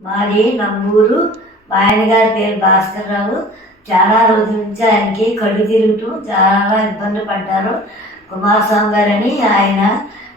మాది నంబూరు. మా ఆయన గారి పేరు భాస్కర్రావు. చాలా రోజుల నుంచి ఆయనకి కళ్ళు తిరుగుతూ చాలా ఇబ్బంది పడ్డారు. కుమారస్వామి గారని ఆయన,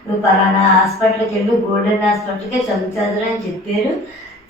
నువ్వు పలానా హాస్పిటల్కి వెళ్ళు, గోల్డెన్ హాస్పిటల్కే చదువుతాదని చెప్పారు.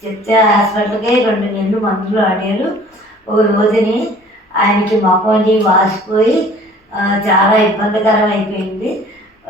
చెప్తే హాస్పిటల్కే 2 నెలలు మందులు ఆడారు. ఒక రోజుని ఆయనకి మొఖం వాసిపోయి చాలా ఇబ్బందికరం అయిపోయింది.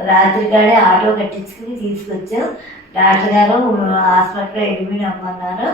రాత్రికాడే ఆటో కట్టించుకుని తీసుకొచ్చాం. డాక్టర్ గారు హాస్పిటల్లో అడ్మిట్ అమ్మన్నారు.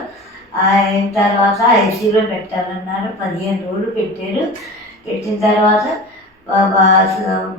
అయిన తర్వాత ఐసీయూలో పెట్టాలన్నారు. 15 రోజులు పెట్టారు. పెట్టిన తర్వాత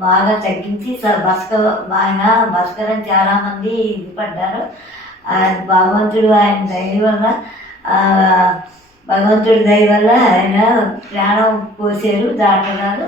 బాగా తగ్గించి ఆయన బతకరని చాలామంది ఇది పడ్డారు. భగవంతుడి దయ వల్ల ఆయన ప్రాణం పోసారు డాక్టర్ గారు.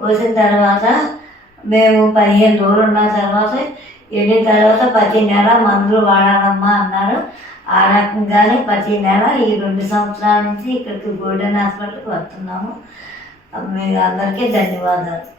పోసిన తర్వాత మేము 15 రోజులు ఉన్న తర్వాత వెళ్ళిన తర్వాత ప్రతి నెల మందులు వాడాలమ్మా అన్నారు. ఆ రకంగానే ప్రతి నెల ఈ 2 సంవత్సరాల నుంచి ఇక్కడికి గోల్డెన్ హాస్పిటల్కి వస్తున్నాము. మీ అందరికీ ధన్యవాదాలు.